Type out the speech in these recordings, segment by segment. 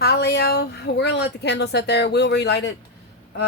Hi Leo, we're gonna let the candle sit there. We'll relight it. If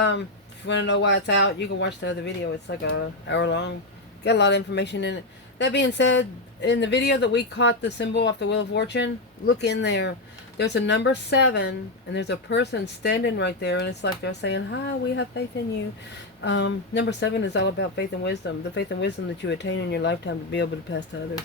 you want to know why it's out, you can watch the other video. It's like a hour long. Got a lot of information in it. That being said, in the video that we caught the symbol off the Wheel of Fortune, look in there. There's a number 7, and there's a person standing right there, and it's like they're saying, "Hi, we have faith in you." Number 7 is all about faith and wisdom, the faith and wisdom that you attain in your lifetime to be able to pass to others.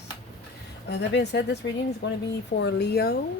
That being said, this reading is going to be for Leo.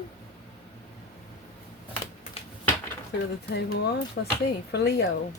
Clear the table off. Let's see. For Leo,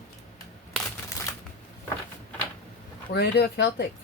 we're going to do a Celtic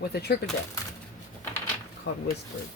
with a trigger deck called Wysper.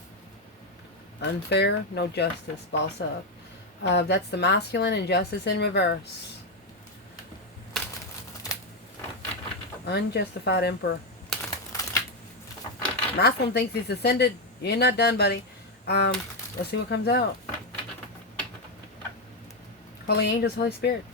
Unfair, no justice, boss up. That's the masculine, and justice in reverse. Unjustified emperor. Masculine thinks he's ascended. You're not done, buddy. Let's see what comes out. Holy angels, Holy Spirit.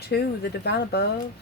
2, the divine above.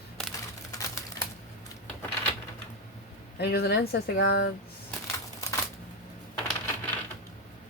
Angels and ancestor gods.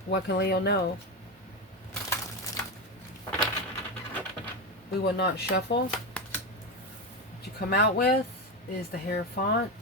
What can Leo know? We will not shuffle. What you come out with is the Hierophant.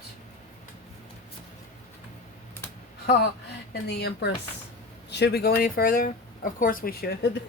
Oh, and the Empress. Should we go any further? Of course we should.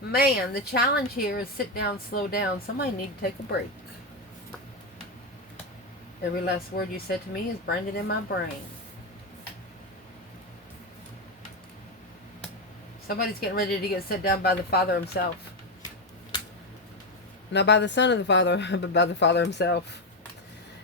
Man, the challenge here is sit down, slow down. Somebody need to take a break. Every last word you said to me is branded in my brain. Somebody's getting ready to get set down by the Father himself. Not by the Son of the Father, but by the Father himself.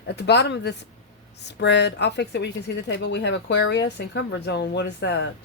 At the bottom of this spread, I'll fix it where you can see the table, we have Aquarius and comfort zone. What is that?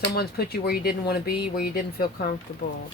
Someone's put you where you didn't want to be, where you didn't feel comfortable.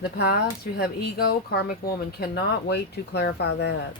The past, you have ego, karmic woman. Cannot wait to clarify that.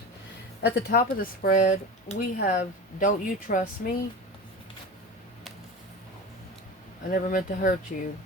At the top of the spread, we have don't you trust me? I never meant to hurt you.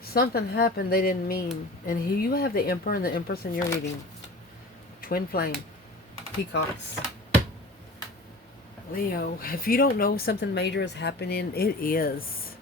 Something happened they didn't mean. And here you have the Emperor and the Empress in your reading. Twin flame. Peacocks. Leo, if you don't know something major is happening, it is.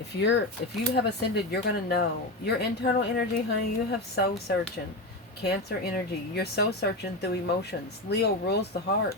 If you have ascended, you're gonna know. Your internal energy, honey, you have soul searching. Cancer energy. You're soul searching through emotions. Leo rules the heart.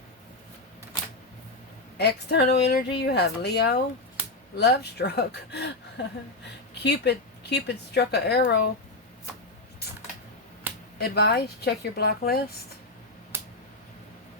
External energy, you have Leo, love struck. Cupid struck an arrow. Advice, check your block list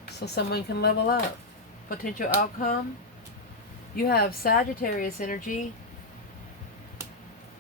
so someone can level up. Potential outcome, you have Sagittarius energy.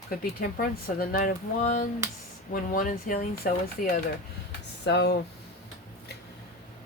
Could be Temperance, so the Knight of Wands. When one is healing, so is the other. So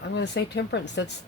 I'm going to say Temperance. That's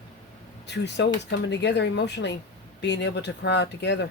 two souls coming together emotionally, being able to cry together.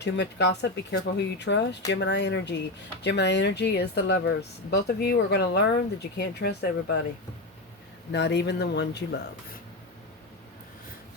Too much gossip, be careful who you trust. Gemini energy. Gemini energy is the lovers. Both of you are going to learn that you can't trust everybody, not even the ones you love.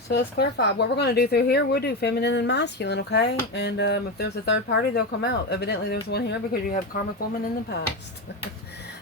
So let's clarify what we're going to do through here. We'll do feminine and masculine, okay? And if there's a third party, they'll come out. Evidently there's one here because you have karmic woman in the past.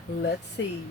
Let's see.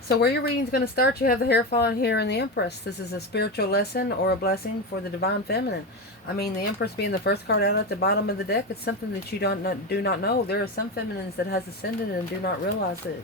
So where your reading's going to start, you have the Hierophant here and the Empress. This is a spiritual lesson or a blessing for the divine feminine. I mean, the Empress being the first card out at the bottom of the deck, it's something that you do not know. There are some feminines that has ascended and do not realize it.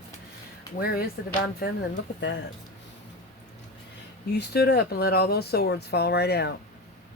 Where is the divine feminine? Look at that. You stood up and let all those swords fall right out.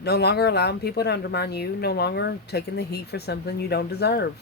No longer allowing people to undermine you. No longer taking the heat for something you don't deserve.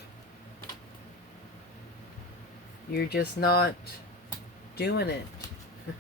You're just not doing it. You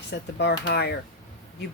set the bar higher. You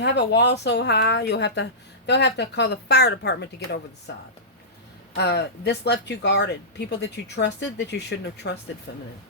have a wall so high, they'll have to call the fire department to get over the side. This left you guarded. People that you trusted that you shouldn't have trusted, feminine.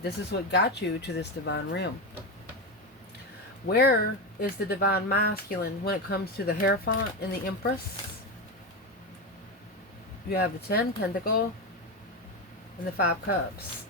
This is what got you to this divine realm. Where is the divine masculine when it comes to the Hierophant and the Empress? You have the 10 Pentacle and the 5 Cups.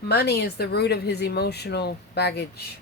Money is the root of his emotional baggage.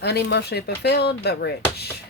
Unemotionally fulfilled, but rich.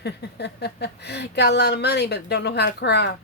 Got a lot of money, but don't know how to cry.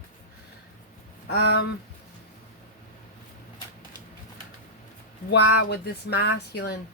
Why would this masculine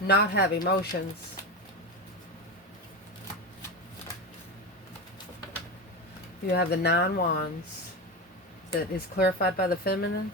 not have emotions. You have the 9 Wands that is clarified by the feminine.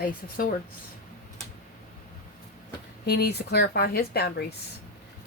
Ace of Swords. He needs to clarify his boundaries.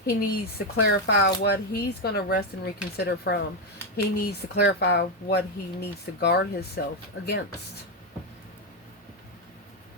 He needs to clarify what he's going to rest and reconsider from. He needs to clarify what he needs to guard himself against.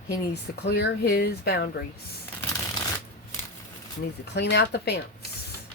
He needs to clear his boundaries. He needs to clean out the fence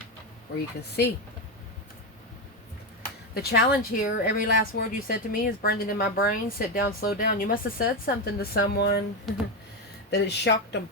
where you can see. The challenge here, every last word you said to me is branded in my brain. Sit down, slow down. You must have said something to someone that it shocked them.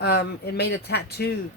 It made a tattoo.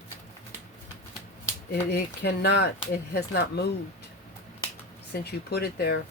It has not moved since you put it there.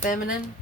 Feminine.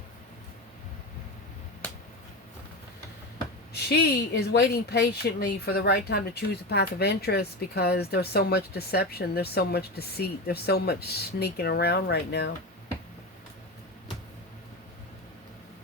She is waiting patiently for the right time to choose a path of interest, because there's so much deception, there's so much deceit, there's so much sneaking around right now.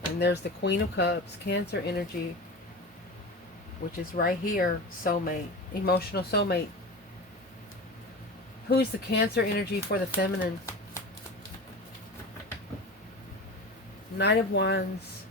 And there's the Queen of Cups, Cancer energy, which is right here, soulmate, emotional soulmate. Who's the Cancer energy for the feminine? Knight of Wands.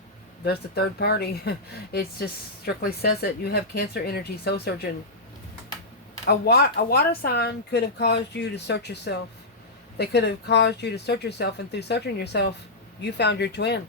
There's the third party. It just strictly says it. You have Cancer energy, soul surgeon. A water sign could have caused you to search yourself. They could have caused you to search yourself, and through searching yourself, you found your twin.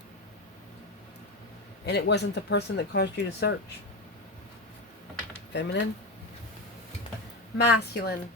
And it wasn't the person that caused you to search. Feminine. Masculine.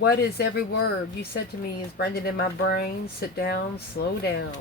What is every word you said to me is branded in my brain? Sit down, slow down.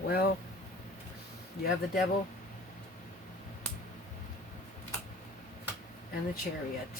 Well, you have the Devil and the Chariot.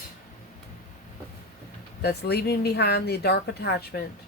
That's leaving behind the dark attachment.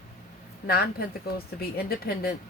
9 Pentacles, to be independent,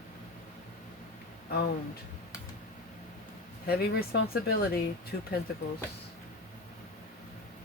owned. Heavy responsibility, 2 Pentacles.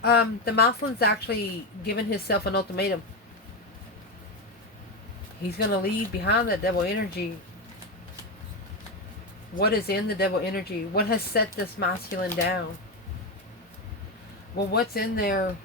The masculine's actually given himself an ultimatum. He's going to leave behind that Devil energy. What is in the Devil energy? What has set this masculine down? Well, what's in there?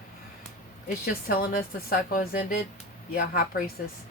It's just telling us the cycle has ended. Yeah, High Priestess.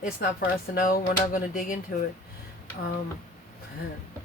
It's not for us to know. We're not going to dig into it.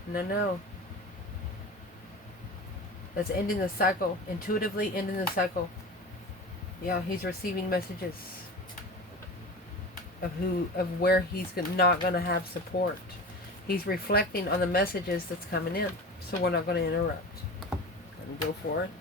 No. That's ending the cycle. Intuitively ending the cycle. Yeah, he's receiving messages of where he's not going to have support. He's reflecting on the messages that's coming in. So we're not going to interrupt. And go for it.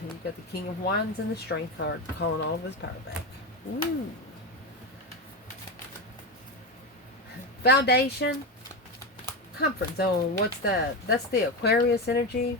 And you've got the King of Wands and the Strength card, calling all of his power back. Ooh. Foundation. Comfort zone. What's that? That's the Aquarius energy.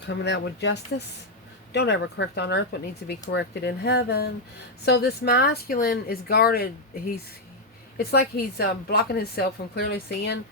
Coming out with justice. Don't ever correct on earth what needs to be corrected in heaven. So this masculine is guarded. It's like he's blocking himself from clearly seeing.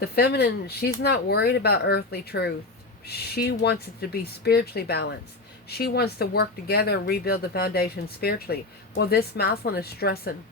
The feminine, she's not worried about earthly truth. She wants it to be spiritually balanced. She wants to work together and rebuild the foundation spiritually. Well, this masculine is stressing.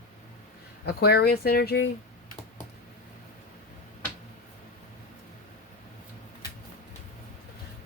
Aquarius energy.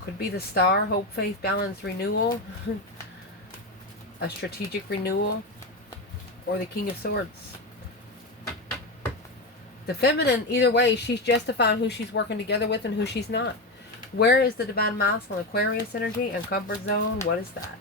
Could be the Star, hope, faith, balance, renewal. A strategic renewal. Or the King of Swords. The feminine, either way, she's justifying who she's working together with and who she's not. Where is the divine masculine? Aquarius energy and comfort zone. What is that?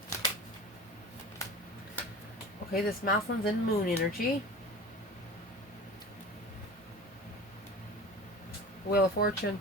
Okay, this masculine's in moon energy. Wheel of Fortune.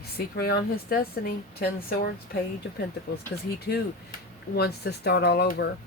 He's secretly on his destiny. 10 Swords, Page of Pentacles. Because he too wants to start all over.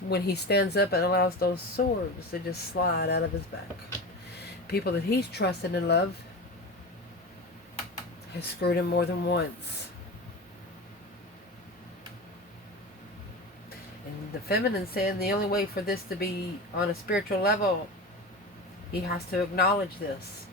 When he stands up and allows those swords to just slide out of his back. People that he's trusted and loved has screwed him more than once. And the feminine saying the only way for this to be on a spiritual level, he has to acknowledge this.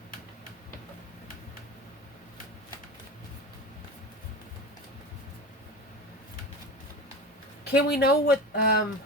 Can we know what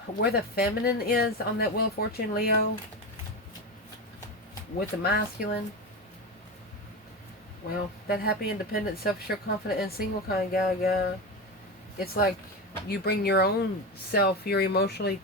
where the feminine is on that Wheel of Fortune, Leo? With the masculine. Well, that happy, independent, self-assured, confident, and single kind guy. It's like you bring your own self. You're emotionally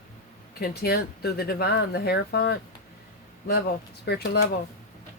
content through the divine, the Hierophant level, spiritual level.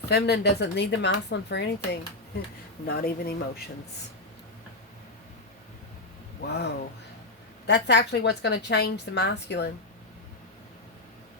Feminine doesn't need the masculine for anything. Not even emotions. Whoa. That's actually what's going to change the masculine.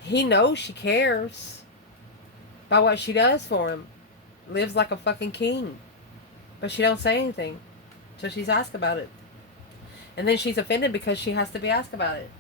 He knows she cares by what she does for him. Lives like a fucking king. But she don't say anything till she's asked about it. And then she's offended because she has to be asked about it.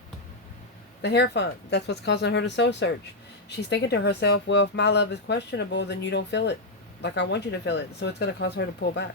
The Hierophant. That's what's causing her to soul search. She's thinking to herself, well, if my love is questionable, then you don't feel it like I want you to feel it. So it's going to cause her to pull back.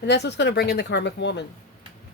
And that's what's going to bring in the karmic woman.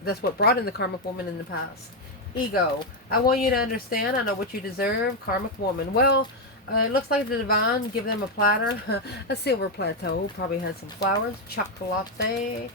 That's what brought in the karmic woman in the past. Ego. I want you to understand. I know what you deserve. Karmic woman. Well, it looks like the divine give them a platter. A silver plateau. Probably had some flowers. Chocolate.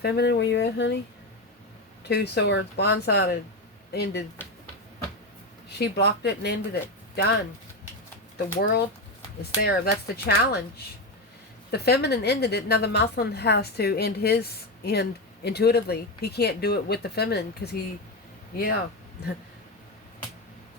Feminine, where you at, honey? 2 swords. Blindsided. Ended. She blocked it and ended it. Done. The world is there. That's the challenge. The feminine ended it. Now the masculine has to end his end intuitively. He can't do it with the feminine because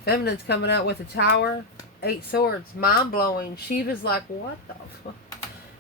Feminine's coming out with a tower. 8 swords. Mind-blowing. Shiva's like, what the fuck?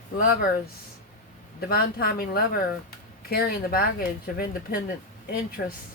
Lovers. Divine timing lover. Carrying the baggage of independent interest.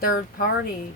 Third party.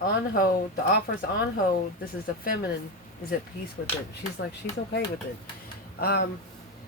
On hold. The offer's on hold. This is the feminine. Is at peace with it. She's like, she's okay with it.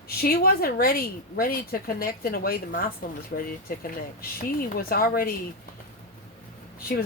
She wasn't ready to connect in a way the masculine was ready to connect. She was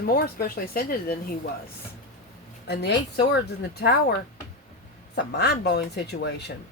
more spiritually ascended than he was. And the 8 swords in the tower, it's a mind-blowing situation.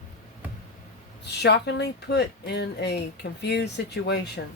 Shockingly put in a confused situation.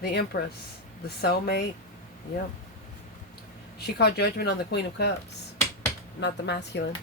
The Empress, the soulmate, yep. She called judgment on the Queen of Cups, not the masculine.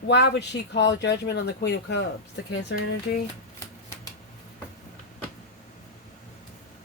Why would she call judgment on the Queen of Cups? The Cancer energy?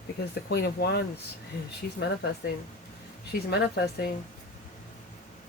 Because the Queen of Wands, she's manifesting. She's manifesting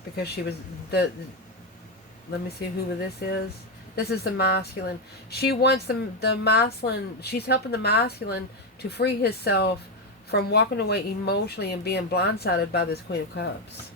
because she was let me see who this is. This is the masculine. She wants the masculine. She's helping the masculine to free himself from walking away emotionally and being blindsided by this Queen of Cups.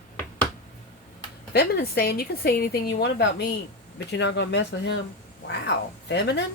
Feminine saying, you can say anything you want about me, but you're not going to mess with him. Wow. Feminine?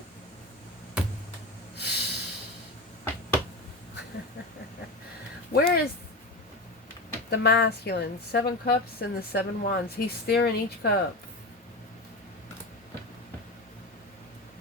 Where is the masculine? 7 cups and the 7 wands. He's steering each cup.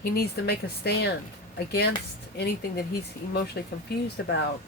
He needs to make a stand against anything that he's emotionally confused about.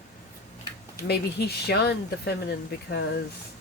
Maybe he shunned the feminine because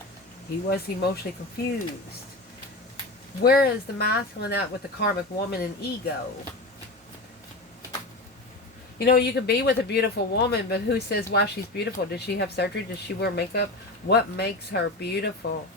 he was emotionally confused. Where is the masculine at with the karmic woman and ego? You know, you could be with a beautiful woman, but who says why she's beautiful? Did she have surgery? Does she wear makeup? What makes her beautiful?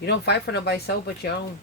You don't fight for nobody's soul but your own.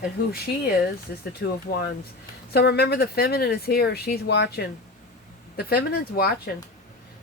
And who she is the 2 of Wands. So remember, the feminine is here. She's watching. The feminine's watching.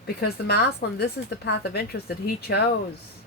Because the masculine, this is the path of interest that he chose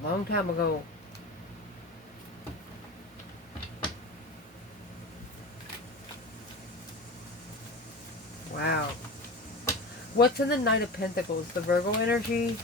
a long time ago. Wow. What's in the Knight of Pentacles? The Virgo energy?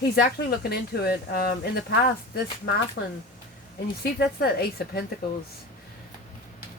He's actually looking into it. In the past, this masculine, and you see that's that Ace of Pentacles.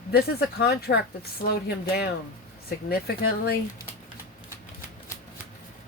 This is a contract that slowed him down significantly,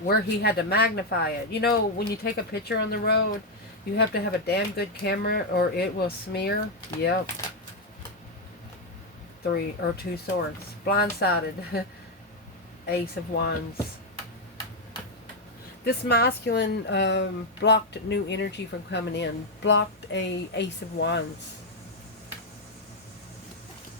where he had to magnify it. You know, when you take a picture on the road, you have to have a damn good camera or it will smear. Yep. 3 or 2 swords. Blindsided. Ace of Wands. This masculine blocked new energy from coming in. Blocked a Ace of Wands.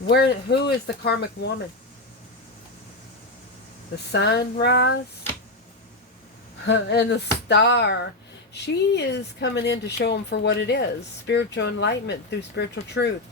Who is the karmic woman? The sunrise and the star. She is coming in to show him for what it is. Spiritual enlightenment through spiritual truth.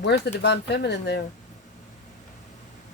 Where's the divine feminine there?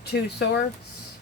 2 swords.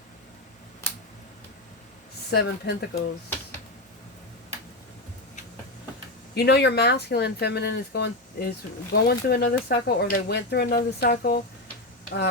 7 pentacles. You know your masculine, feminine is going through another cycle, or they went through another cycle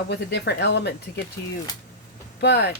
with a different element to get to you. But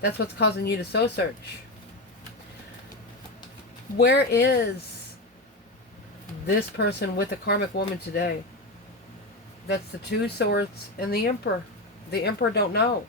that's what's causing you to soul search. Where is this person with the karmic woman today? That's the Two Swords and the Emperor. The Emperor don't know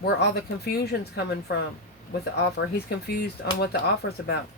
where all the confusion's coming from with the offer. He's confused on what the offer's about.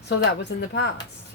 So that was in the past.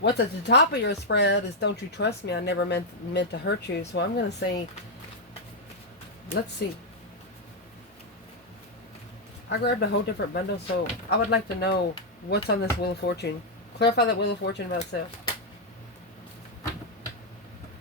What's at the top of your spread is, don't you trust me? I never meant to hurt you. So I'm going to say, let's see. I grabbed a whole different bundle, so I would like to know what's on this Wheel of Fortune. Clarify that Wheel of Fortune about itself.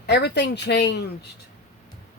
Everything changed.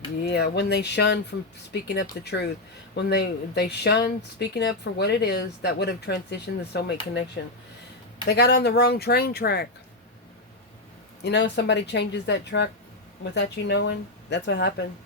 Yeah, when they shunned from speaking up the truth. When they shunned speaking up for what it is, that would have transitioned the soulmate connection. They got on the wrong train track. You know, somebody changes that track without you knowing. That's what happened.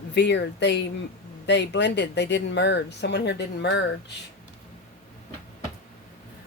Veered. They blended. They didn't merge. Someone here didn't merge.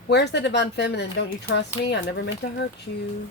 Where's the Divine Feminine? Don't you trust me? I never meant to hurt you.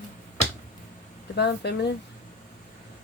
Divine Feminine.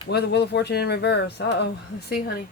Well, the Wheel of Fortune in reverse. Uh-oh. Let's see, honey.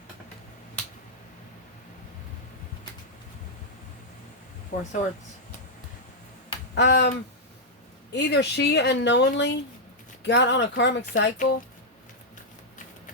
Four Swords. Either she unknowingly got on a karmic cycle,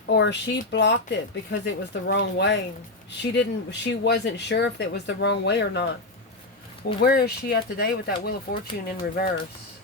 or she blocked it because it was the wrong way. She wasn't sure if it was the wrong way or not. Well, where is she at today with that Wheel of Fortune in reverse?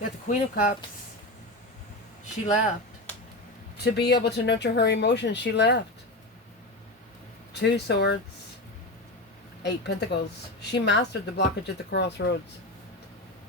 Got the Queen of Cups. She left. To be able to nurture her emotions, she left. Two Swords. 8 Pentacles. She mastered the blockage at the crossroads.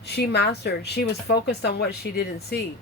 She was focused on what she didn't see.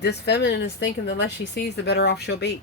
This feminine is thinking the less she sees, the better off she'll be.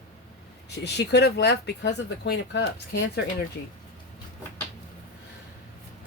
She could have left because of the Queen of Cups. Cancer energy.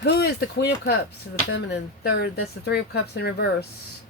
Who is the Queen of Cups to the feminine? Third, that's the Three of Cups in reverse.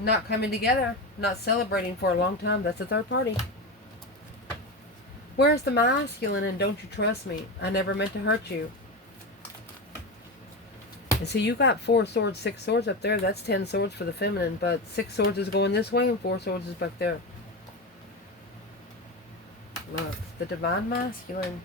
Not coming together. Not celebrating for a long time. That's the third party. Where's the masculine and don't you trust me? I never meant to hurt you. And see, you got 4 swords, 6 swords up there. That's 10 swords for the feminine. But 6 swords is going this way and 4 swords is back there. Look, the Divine Masculine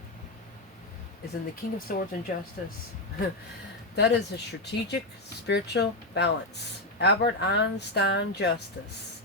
is in the King of Swords and Justice. That is a strategic, spiritual balance. Albert Einstein justice.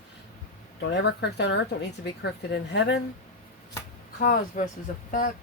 Don't ever correct on earth what needs to be corrected in heaven. Cause versus effect.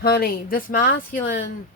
Honey, this masculine,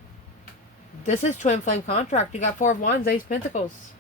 this is twin flame contract. You got 4 of Wands, Ace Pentacles.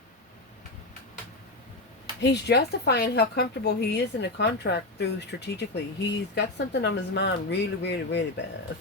He's justifying how comfortable he is in a contract through strategically. He's got something on his mind really, really, really bad.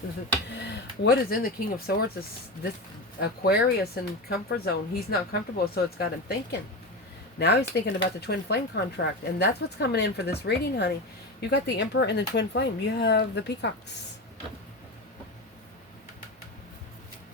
What is in the King of Swords is this Aquarius in comfort zone. He's not comfortable, so it's got him thinking. Now he's thinking about the twin flame contract, and that's what's coming in for this reading, honey. You got the Emperor and the twin flame. You have the peacocks.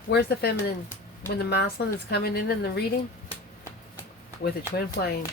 Where's the feminine? When the masculine is coming in the reading? With the twin flame.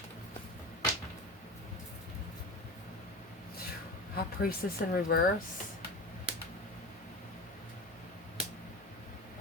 High Priestess in reverse.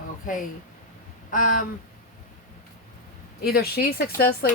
Okay. Either she's successfully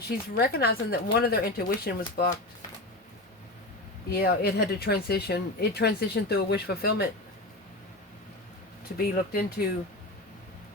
she's recognizing that one of their intuition was blocked. Yeah, it had to transition. It transitioned through a wish fulfillment to be looked into.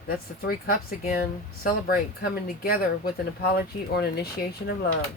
That's the 3 cups again. Celebrate coming together with an apology or an initiation of love.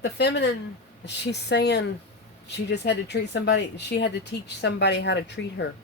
The feminine, she's saying she just had to treat somebody, she had to teach somebody how to treat her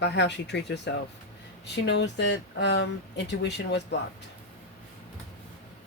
by how she treats herself. She knows that intuition was blocked.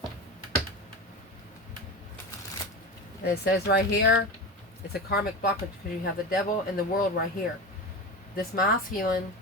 And it says right here, it's a karmic blockage because you have the devil and the world right here. This masculine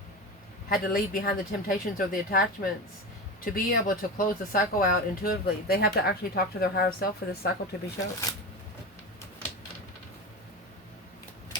had to leave behind the temptations or the attachments to be able to close the cycle out intuitively. They have to actually talk to their higher self for this cycle to be shown.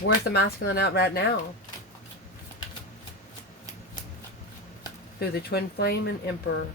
Where's the masculine out right now? Through the twin flame and Emperor.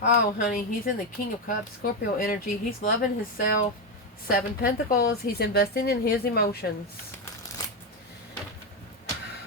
Oh, honey, he's in the King of Cups, Scorpio energy. He's loving himself. 7 Pentacles. He's investing in his emotions.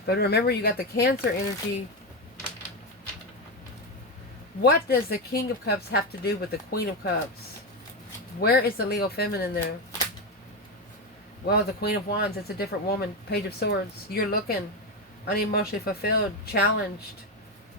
But remember, you got the Cancer energy. What does the King of Cups have to do with the Queen of Cups? Where is the Leo feminine there? Well, the Queen of Wands, it's a different woman. Page of Swords. You're looking unemotionally fulfilled, challenged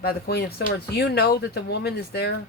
by the Queen of Swords. You know that the woman is there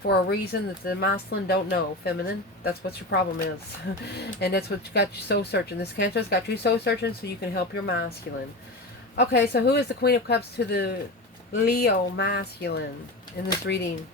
for a reason that the masculine don't know, feminine. That's what your problem is. And that's what got you soul searching. This Cancer's got you soul searching so you can help your masculine. Okay, so who is the Queen of Cups to the Leo masculine in this reading?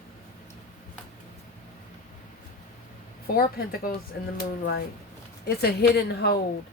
4 Pentacles in the moonlight. It's a hidden hold.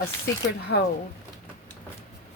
A secret hold.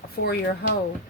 A 4-year hold.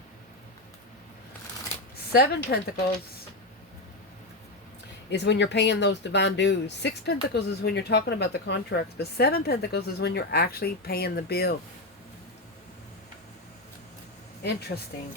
7 Pentacles is when you're paying those divine dues. 6 Pentacles is when you're talking about the contracts. But 7 Pentacles is when you're actually paying the bill. Interesting.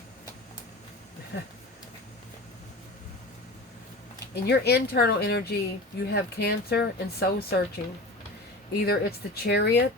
In your internal energy, you have Cancer and soul searching. Either it's the Chariot,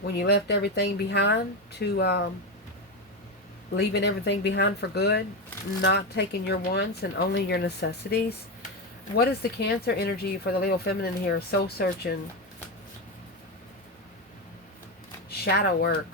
when you left everything behind, to leaving everything behind for good, not taking your wants and only your necessities. What is the Cancer energy for the Leo feminine here? Soul searching. Shadow work.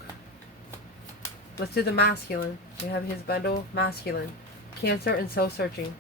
Let's do the masculine. We have his bundle, masculine. Cancer and soul searching.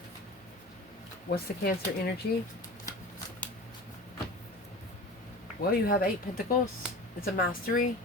What's the Cancer energy? Well, you have 8 Pentacles. It's a mastery.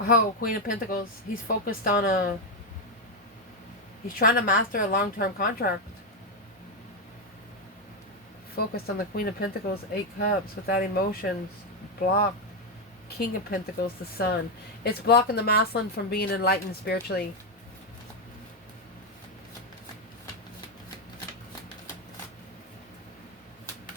Oh, Queen of Pentacles. He's focused on he's trying to master a long-term contract. Focused on the Queen of Pentacles, 8 Cups, without emotions, blocked. King of Pentacles, the Sun. It's blocking the masculine from being enlightened spiritually.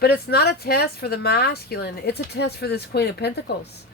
But it's not a test for the masculine. It's a test for this Queen of Pentacles.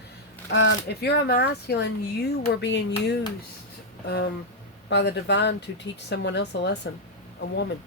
If you're a masculine, you were being used by the divine to teach someone else a lesson. A woman.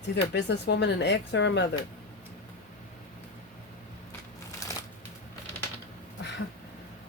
It's either a businesswoman, an ex, or a mother.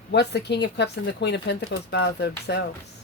What's the King of Cups and the Queen of Pentacles by themselves?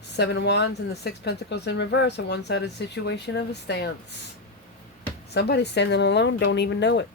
7 Wands and the 6 Pentacles in reverse. A one-sided situation of a stance. Somebody standing alone don't even know it.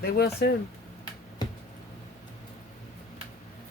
They will soon.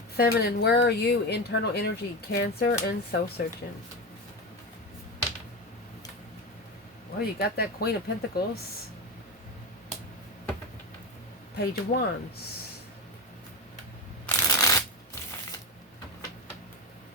Feminine, where are you? Internal energy, Cancer and soul searching. Well, you got that Queen of Pentacles. Page of Wands.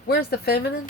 Where's the feminine?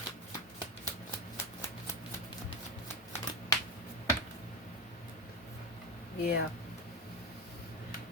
Yeah.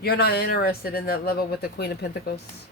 You're not interested in that level with the Queen of Pentacles.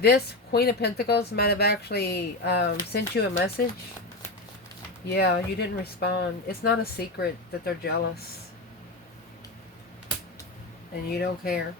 This Queen of Pentacles might have actually sent you a message. Yeah, you didn't respond. It's not a secret that they're jealous. And you don't care.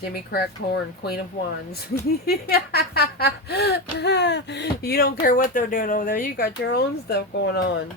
Jimmy Crackhorn, Queen of Wands. You don't care what they're doing over there. You got your own stuff going on.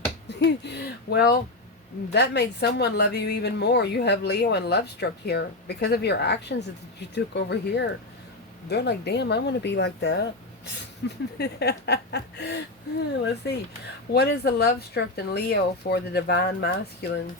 Well, that made someone love you even more. You have Leo and Love Struck here. Because of your actions that you took over here. They're like, damn, I want to be like that. Let's see. What is the Love Struck in Leo for the Divine Masculine?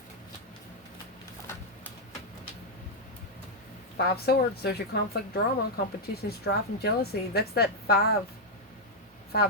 5 Swords. There's your conflict, drama, competition, strife, and jealousy. That's that 5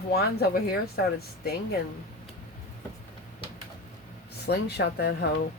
Wands over here started stinging. Slingshot that hoe.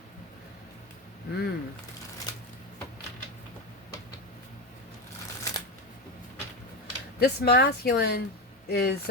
This masculine is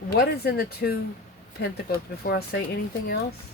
what is in the 2 Pentacles before I say anything else?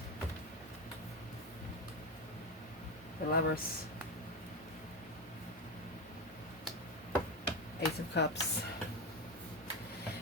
The Lovers. Ace of Cups.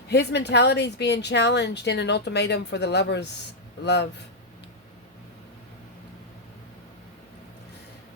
His mentality is being challenged in an ultimatum for the Lover's love.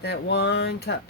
That 1 cup.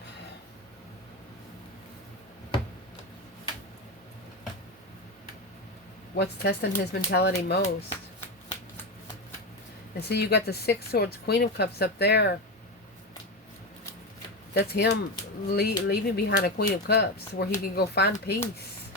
What's testing his mentality most? And see, you got the Six Swords, Queen of Cups up there. That's him leaving behind a Queen of Cups where he can go find peace.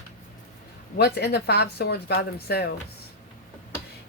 What's in the Five Swords by themselves?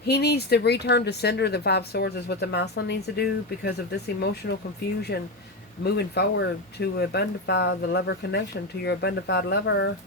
He needs to return to center. The Five Swords is what the masculine needs to do because of this emotional confusion. Moving forward to abundify the lover connection to your abundified lover.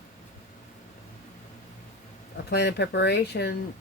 A plan and preparation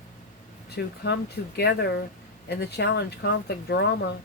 to come together in the challenge, conflict, drama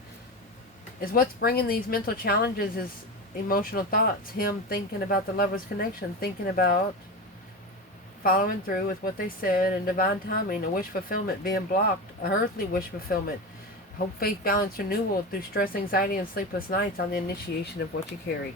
is what's bringing these mental challenges is emotional thoughts. Him thinking about the lover's connection, thinking about following through with what they said and divine timing, a wish fulfillment being blocked, a earthly wish fulfillment. Hope, faith, balance, renewal through stress, anxiety, and sleepless nights on the initiation of what you carry.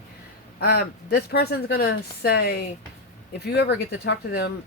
This person's going to say, if you ever get to talk to them,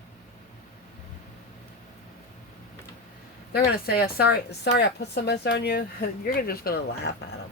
they're going to say, sorry I put so much on you. You're just going to laugh at them.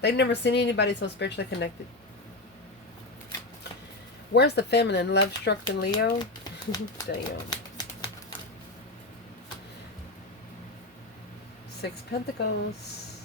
They've never seen anybody so spiritually connected. Where's the feminine? Love struck in Leo? Damn. Six Pentacles.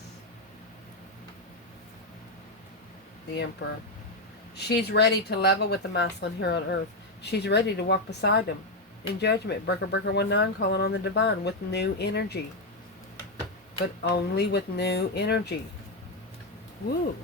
The Emperor. She's ready to level with the masculine here on earth. She's ready to walk beside him. In judgment. Breaker 19 calling on the divine with new energy. But only with new energy. Woo.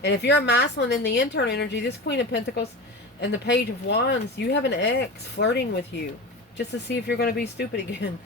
And if you're a masculine in the internal energy, this Queen of Pentacles and the Page of Wands, you have an ex flirting with you just to see if you're going to be stupid again.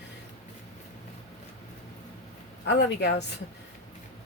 I love you guys.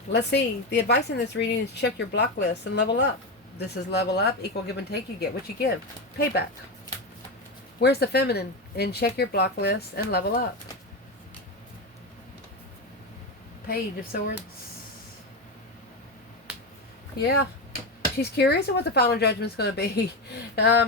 Let's see. The advice in this reading is check your block list and level up. This is level up. Equal give and take. You get what you give. Payback. Where's the feminine? And check your block list and level up. Page of Swords. Yeah. She's curious of what the final judgment's going to be.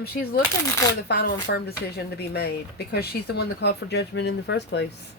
She's looking for the final and firm decision to be made because she's the one that called for judgment in the first place.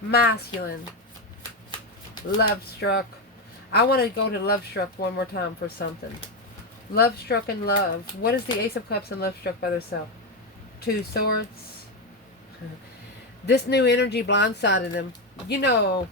Masculine. Love struck. I want to go to love struck one more time for something. Love struck and love. What is the Ace of Cups and love struck by themselves? Two Swords. This new energy blindsided him. You know,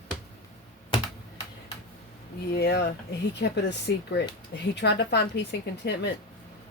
yeah, he kept it a secret. He tried to find peace and contentment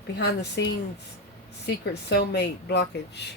behind the scenes. Secret soulmate blockage.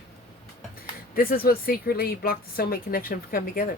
This is what secretly blocked the soulmate connection from coming together.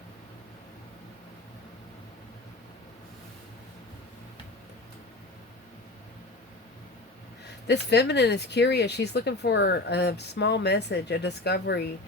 This feminine is curious. She's looking for a small message, a discovery,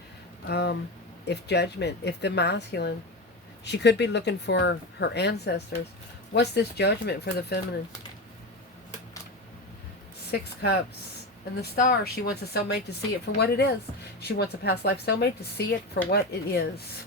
if judgment, if the masculine. She could be looking for her ancestors. What's this judgment for the feminine? Six Cups. And the Star, she wants a soulmate to see it for what it is. She wants a past life soulmate to see it for what it is.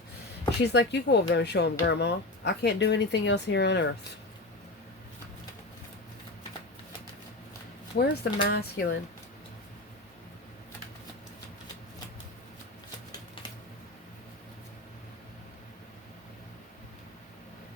She's like, you go over there and show him, Grandma. I can't do anything else here on earth. Where's the masculine?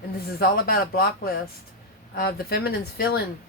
And this is all about a block list. The feminine's feeling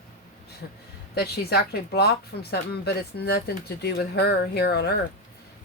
that she's actually blocked from something, but it's nothing to do with her here on earth.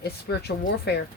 It's spiritual warfare.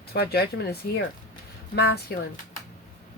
That's why judgment is here. Masculine.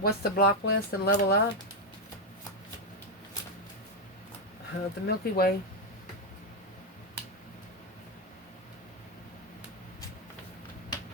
What's the block list and level up? The Milky Way.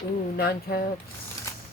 Ooh, 9 Cups.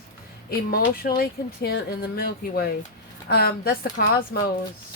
Emotionally content in the Milky Way. That's the cosmos.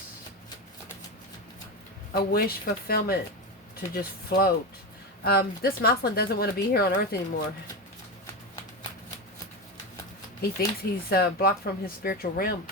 A wish fulfillment to just float. This masculine doesn't want to be here on earth anymore. He thinks he's blocked from his spiritual realm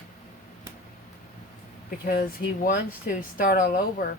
because he wants to start all over.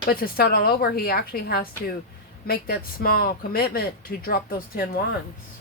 But to start all over, he actually has to make that small commitment to drop those 10 wands.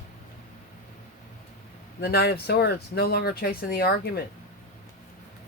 The Knight of Swords, no longer chasing the argument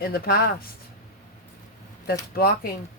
in the past. That's blocking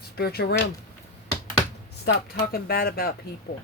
spiritual realm. Stop talking bad about people.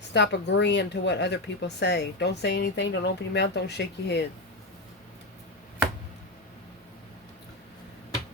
Stop agreeing to what other people say. Don't say anything. Don't open your mouth. Don't shake your head.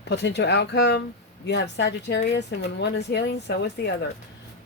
Potential outcome, you have Sagittarius, and when one is healing, so is the other.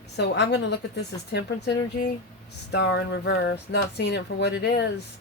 So I'm going to look at this as Temperance energy, Star in reverse, not seeing it for what it is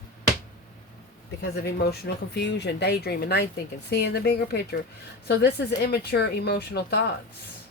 because of emotional confusion, daydreaming, night thinking, seeing the bigger picture. So this is immature emotional thoughts,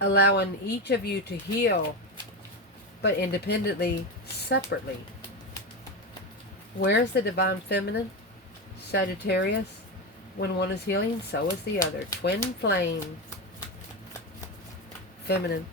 allowing each of you to heal, but independently, separately. Where's the Divine Feminine? Sagittarius. When one is healing, so is the other. Twin flame. Feminine.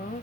Oh.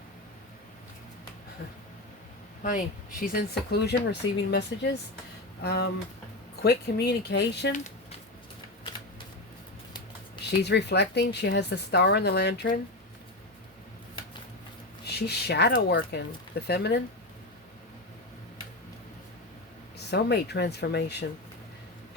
Honey, she's in seclusion, receiving messages. Quick communication. She's reflecting. She has the star and the lantern. She's shadow working. The feminine. Soulmate transformation.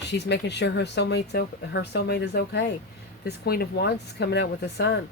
She's making sure her soulmate is okay. This Queen of Wands is coming out with the sun.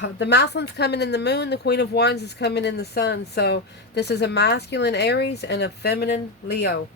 The masculine's coming in the moon. The Queen of Wands is coming in the sun. So this is a masculine Aries and a feminine Leo.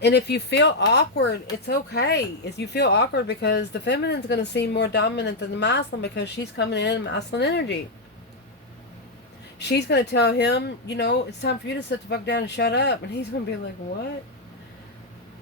And if you feel awkward, it's okay. If you feel awkward, because the feminine's going to seem more dominant than the masculine because she's coming in masculine energy. She's going to tell him, you know, it's time for you to sit the fuck down and shut up. And he's going to be like, what?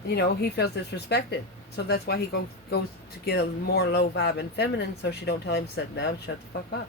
You know, he feels disrespected. So that's why he goes to get a more low vibe and feminine, so she don't tell him sit down, shut the fuck up.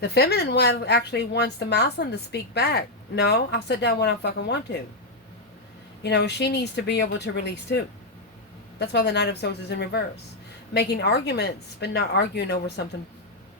The feminine one actually wants the masculine to speak back. No, I'll sit down when I fucking want to. You know, she needs to be able to release too. That's why the Knight of Swords is in reverse. Making arguments, but not arguing over something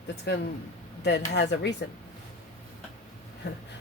that has a reason.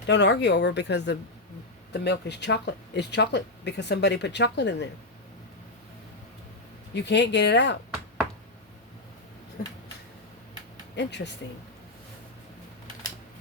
Don't argue over because the milk is chocolate. It's chocolate because somebody put chocolate in there. You can't get it out. Interesting.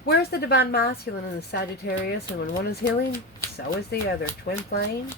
Where's the Divine Masculine in the Sagittarius? And when one is healing, so is the other. Twin flame.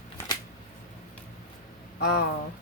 Oh.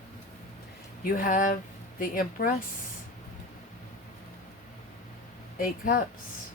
You have the Empress. 8 cups.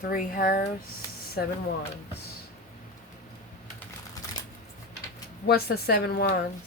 Three hairs, 7 wands. What's the 7 wands?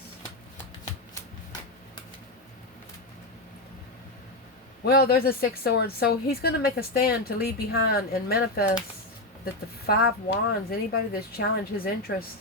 Well, there's a 6 swords. So he's going to make a stand to leave behind and manifest that the 5 wands, anybody that's challenged his interest,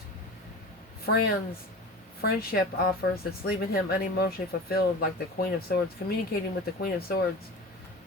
friendship offers that's leaving him unemotionally fulfilled, like the Queen of Swords, communicating with the Queen of Swords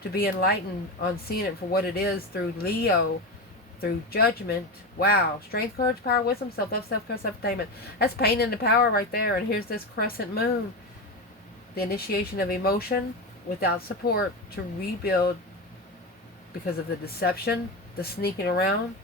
to be enlightened on seeing it for what it is through Leo, through judgment. Wow. Strength, courage, power, wisdom, self-love, self-care, self-attainment. That's pain into power right there. And here's this crescent moon. The initiation of emotion without support to rebuild because of the deception, the sneaking around,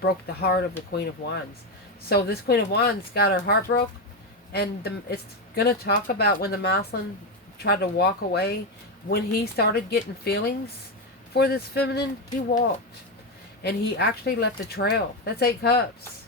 broke the heart of the Queen of Wands. So this Queen of Wands got her heart broke, and it's going to talk about when the masculine tried to walk away. When he started getting feelings for this feminine, he walked. And he actually left a trail. That's 8 cups.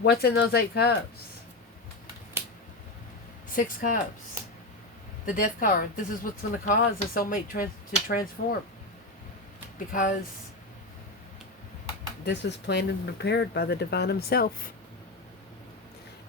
What's in those 8 cups? 6 cups. The Death card. This is what's going to cause the soulmate to transform. Because this was planned and prepared by the divine himself.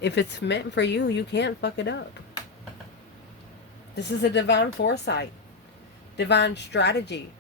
If it's meant for you, you can't fuck it up. This is a divine foresight. Divine strategy.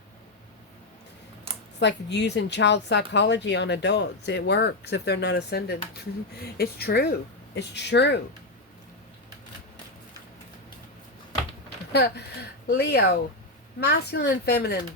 It's like using child psychology on adults. It works if they're not ascended. It's true. It's true. Leo. Masculine and feminine.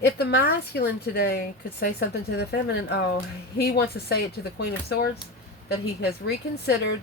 If the masculine today could say something to the feminine, oh, he wants to say it to the Queen of Swords, that he has reconsidered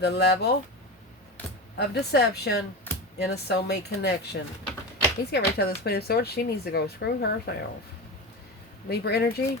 the level of deception in a soulmate connection. He's getting ready to tell this Queen of Swords she needs to go screw herself. Libra energy.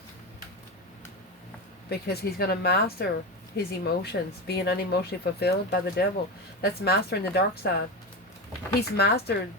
Because he's going to master his emotions. Being unemotionally fulfilled by the devil. That's mastering the dark side. He's mastered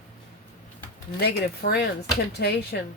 negative friends, temptation,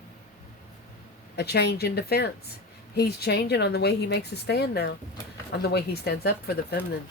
a change in defense. He's changing on the way he makes a stand now. On the way he stands up for the feminine.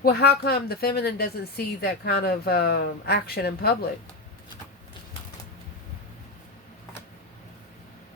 Well, how come the feminine doesn't see that kind of action in public?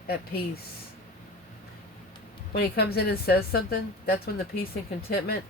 at peace. When he comes in and says something, that's when the peace and contentment.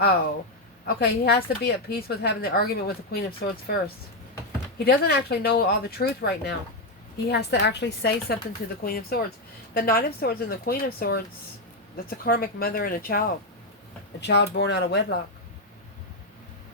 Oh, okay, he has to be at peace with having the argument with the Queen of Swords first. He doesn't actually know all the truth right now. He has to actually say something to the Queen of Swords. The Knight of Swords and the Queen of Swords, that's a karmic mother and a child born out of wedlock.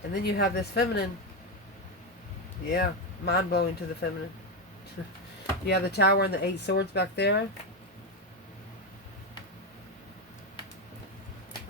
And then you have this feminine. Yeah, mind-blowing to the feminine. You have the Tower and the 8 swords back there.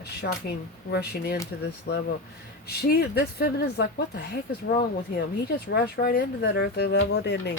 A shocking rushing into this level. This feminine's like, what the heck is wrong with him? He just rushed right into that earthly level, didn't he?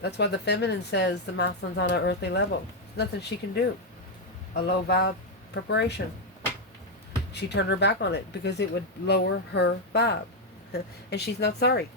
That's why the feminine says the masculine's on an earthly level. There's nothing she can do. A low vibe preparation. She turned her back on it because it would lower her vibe. And she's not sorry.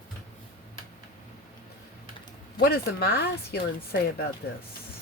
What does the masculine say about this?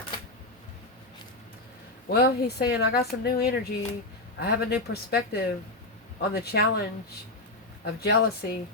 Well, he's saying, I got some new energy. I have a new perspective on the challenge of jealousy.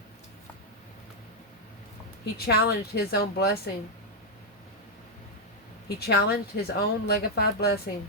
He challenged his own blessing. He challenged his own legified blessing.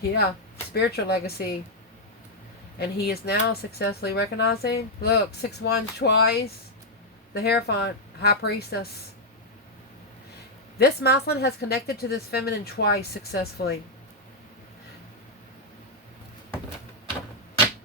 Yeah, spiritual legacy. And he is now successfully recognizing, look, 6 wands twice. The Hierophant, High Priestess. This masculine has connected to this feminine twice successfully.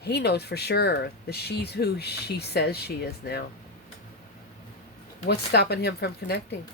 He knows for sure that she's who she says she is now. What's stopping him from connecting?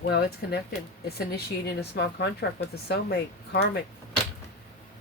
Well, it's connected. It's initiating a small contract with the soulmate. Karmic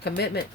commitment.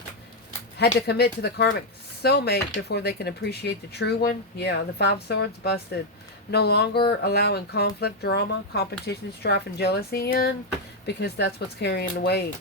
Had to commit to the karmic soulmate before they can appreciate the true one. Yeah, the 5 swords busted. No longer allowing conflict, drama, competition, strife, and jealousy in, because that's what's carrying the weight.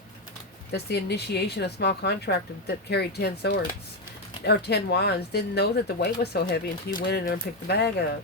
That's the initiation of small contract that carried 10 swords. Or 10 wands. Didn't know that the weight was so heavy until you went in there and picked the bag up.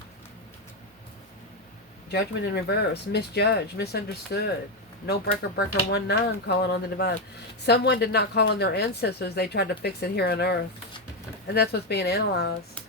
Judgment in reverse. Misjudged. Misunderstood. No breaker 19 calling on the divine. Someone did not call on their ancestors. They tried to fix it here on earth. And that's what's being analyzed.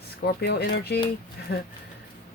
Scorpio energy.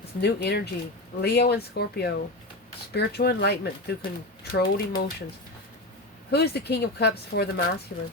It's new energy. Leo and Scorpio. Spiritual enlightenment through controlled emotions. Who's the King of Cups for the masculine?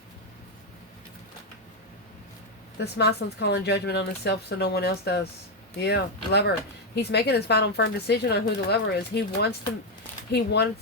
This masculine's calling judgment on himself so no one else does. Yeah, lover. He's making his final firm decision on who the lover is. He wants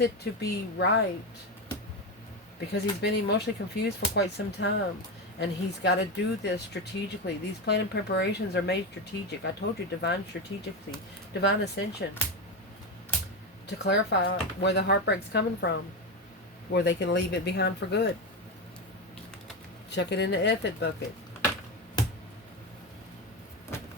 it to be right. Because he's been emotionally confused for quite some time. And he's got to do this strategically. These planning preparations are made strategic. I told you, divine strategy, divine ascension. To clarify where the heartbreak's coming from. Where they can leave it behind for good. Chuck it in the effort bucket.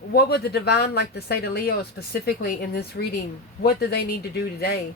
What would the divine like to say to Leo specifically in this reading? What do they need to do today?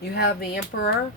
You have the Emperor.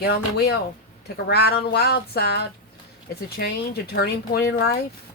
Get on the wheel. Take a ride on the wild side. It's a change, a turning point in life.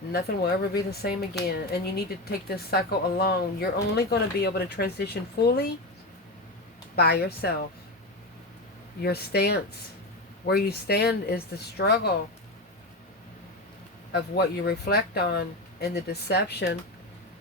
Nothing will ever be the same again. And you need to take this cycle alone. You're only going to be able to transition fully by yourself. Your stance. Where you stand is the struggle of what you reflect on and the deception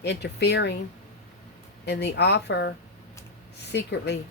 interfering in the offer secretly.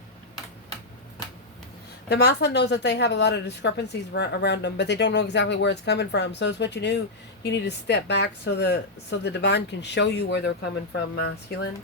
The masculine knows that they have a lot of discrepancies around them, but they don't know exactly where it's coming from. So it's what you do. You need to step back so the divine can show you where they're coming from, masculine.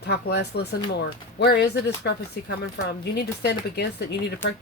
Talk less, listen more. Where is the discrepancy coming from? You need to stand up against it. You need to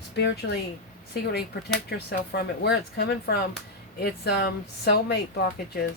spiritually, secretly protect yourself from it. Where it's coming from, it's soulmate blockages.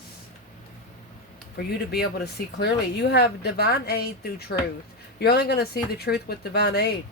For you to be able to see clearly. You have divine aid through truth. You're only going to see the truth with divine aid.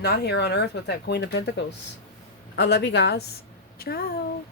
Not here on earth with that Queen of Pentacles. I love you guys. Ciao.